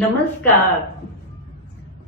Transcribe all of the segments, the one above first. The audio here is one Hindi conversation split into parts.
नमस्कार।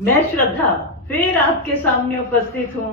मैं श्रद्धा फिर आपके सामने उपस्थित हूँ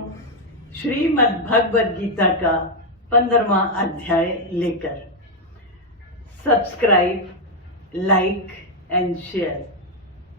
श्रीमद् भगवद गीता का 15वां अध्याय लेकर। Subscribe, like and share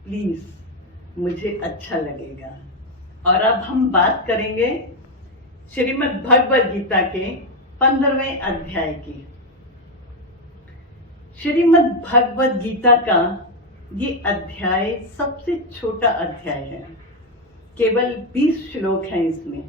please, मुझे अच्छा लगेगा। और अब हम बात करेंगे श्रीमद् भगवद गीता के 15वें अध्याय की। श्रीमद् भगवद गीता का ये अध्याय सबसे छोटा अध्याय है। केवल 20 श्लोक हैं इसमें,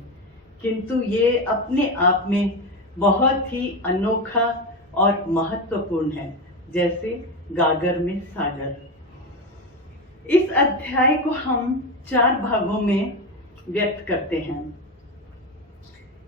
किंतु ये अपने आप में बहुत ही अनोखा और महत्वपूर्ण है, जैसे गागर में सागर। इस अध्याय को हम 4 भागों में व्यक्त करते हैं।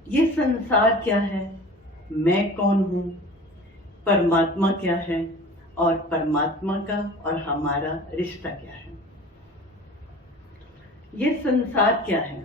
ये संसार क्या है, मैं कौन हूँ, परमात्मा क्या है और परमात्मा का और हमारा रिश्ता क्या है। ये संसार क्या है।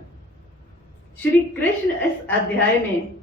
श्री कृष्ण इस अध्याय में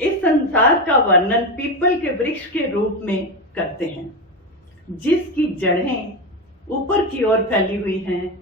इस संसार का वर्णन पीपल के वृक्ष के रूप में करते हैं, जिसकी जड़ें ऊपर की ओर फैली हुई हैं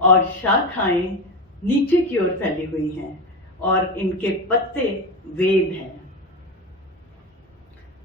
और शाखाएं नीचे की ओर फैली हुई हैं और इनके पत्ते वेद हैं।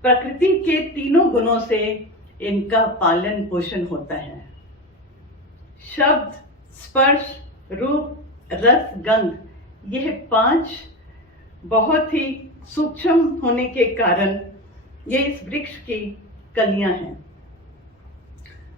प्रकृति के तीनों गुणों से इनका पालन पोषण होता है। शब्द, स्पर्श, रूप, रस, गंध, यह 5 बहुत ही सूक्ष्म होने के कारण ये इस वृक्ष की कलियां हैं।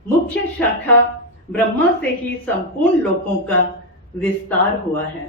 मुख्य शाखा ब्रह्मा से ही संपूर्ण लोकों का विस्तार हुआ है।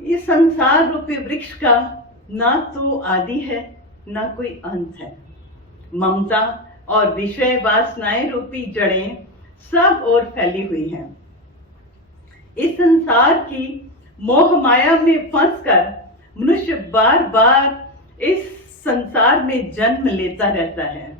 इस संसार रूपी वृक्ष का ना तो आदि है ना कोई अंत है। ममता और विषय वासनाएं रूपी जड़ें सब ओर फैली हुई हैं। इस संसार की मोह माया में फंसकर मनुष्य बार बार इस संसार में जन्म लेता रहता है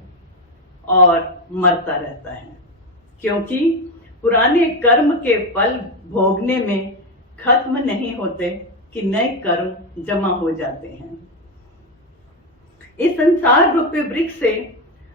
और मरता रहता है, क्योंकि पुराने कर्म के फल भोगने में खत्म नहीं होते कि नए कर्म जमा हो जाते हैं। इस संसार रूपी वृक्ष से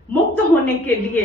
मुक्त होने के लिए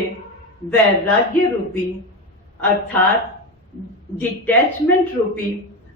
वैराग्य रूपी अर्थात डिटैचमेंट रूपी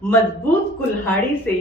मजबूत कुल्हाड़ी से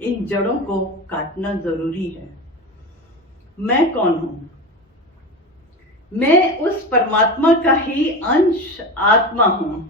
इन जड़ों को काटना जरूरी है। मैं कौन हूं? मैं उस परमात्मा का ही अंश आत्मा हूं।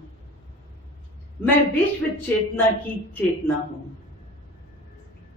मैं विश्व चेतना की चेतना हूं।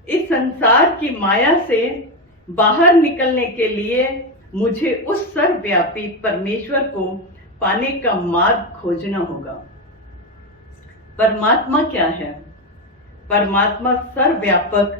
इस संसार की माया से बाहर निकलने के लिए मुझे उस सर्वव्यापी परमेश्वर को पाने का मार्ग खोजना होगा। परमात्मा क्या है? परमात्मा सर्वव्यापक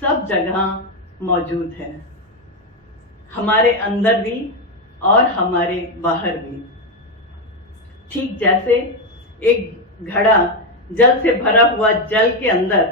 सब जगह मौजूद है, हमारे अंदर भी और हमारे बाहर भी। ठीक जैसे एक घड़ा जल से भरा हुआ जल के अंदर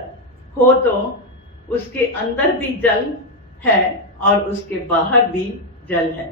हो तो उसके अंदर भी जल है और उसके बाहर भी जल है,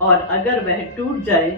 और अगर वह टूट जाए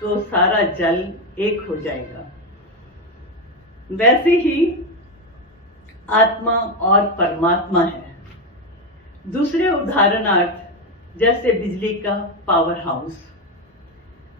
तो सारा जल एक हो जाएगा। वैसे ही आत्मा और परमात्मा है। दूसरे उदाहरणार्थ जैसे बिजली का पावर हाउस,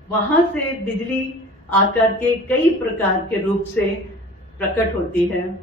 वहां से बिजली आकर के कई प्रकार के रूप से प्रकट होती है,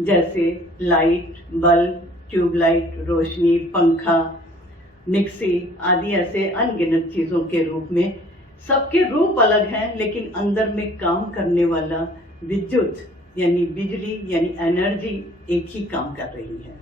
जैसे लाइट, बल्ब, ट्यूबलाइट, रोशनी, पंखा, मिक्सी आदि ऐसे अनगिनत चीजों के रूप में। सबके रूप अलग हैं, लेकिन अंदर में काम करने वाला विद्युत यानी बिजली यानी एनर्जी एक ही काम कर रही है।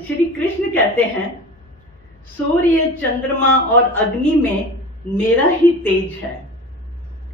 श्री कृष्ण कहते हैं, सूर्य, चंद्रमा और अग्नि में मेरा ही तेज है।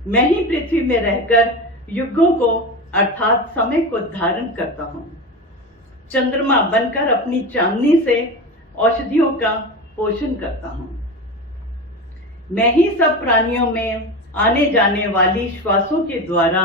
मैं ही पृथ्वी में रहकर युगों को अर्थात समय को धारण करता हूं। चंद्रमा बनकर अपनी चांदनी से औषधियों का पोषण करता हूं। मैं ही सब प्राणियों में आने जाने वाली श्वासों के द्वारा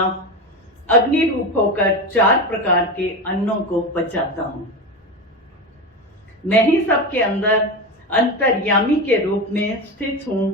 अग्नि रूप होकर 4 प्रकार के अन्नों को पचाता हूं। मैं ही सबके अंदर अंतर्यामी के रूप में स्थित हूं।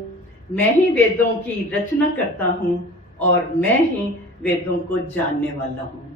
मैं ही वेदों की रचना करता हूं और मैं ही वेदों को जानने वाला हूं।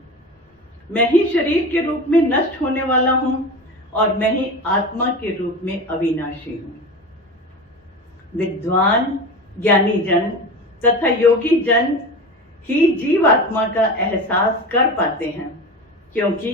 मैं ही शरीर के रूप में नष्ट होने वाला हूं और मैं ही आत्मा के रूप में अविनाशी हूं। विद्वान ज्ञानी जन तथा योगी जन ही जीवात्मा का एहसास कर पाते हैं, क्योंकि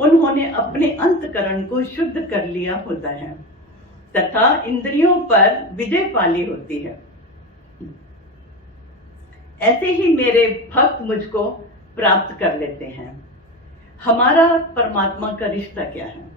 उन्होंने अपने अंतकरण को शुद्ध कर लिया होता है तथा इंद्रियों पर विजय पाली होती है। ऐसे ही मेरे भक्त मुझको प्राप्त कर लेते हैं। हमारा परमात्मा का रिश्ता क्या है?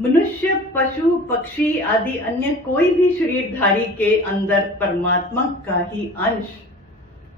मनुष्य, पशु, पक्षी आदि अन्य कोई भी शरीरधारी के अंदर परमात्मा का ही अंश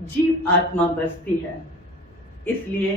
जीव आत्मा बसती है, इसलिए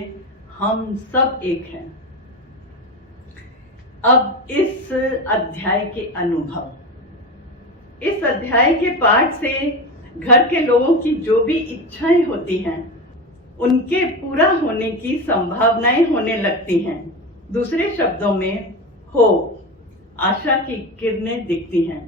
हम सब एक हैं। अब इस अध्याय के अनुभव, इस अध्याय के पाठ से घर के लोगों की जो भी इच्छाएं होती हैं उनके पूरा होने की संभावनाएं होने लगती हैं। दूसरे शब्दों में होप, आशा की किरणें दिखती हैं।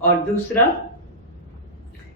और दूसरा,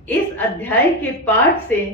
इस अध्याय के पाठ से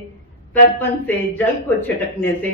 तर्पण से जल को छिड़कने से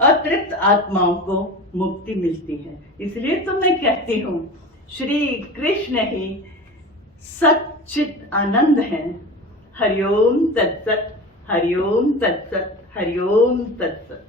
अतृप्त आत्माओं को मुक्ति मिलती है। इसलिए तो मैं कहती हूँ श्री कृष्ण ही सच्चित आनंद है। हरिओम तत्सत, हरिओम तत्सत, हरिओम तत्सत।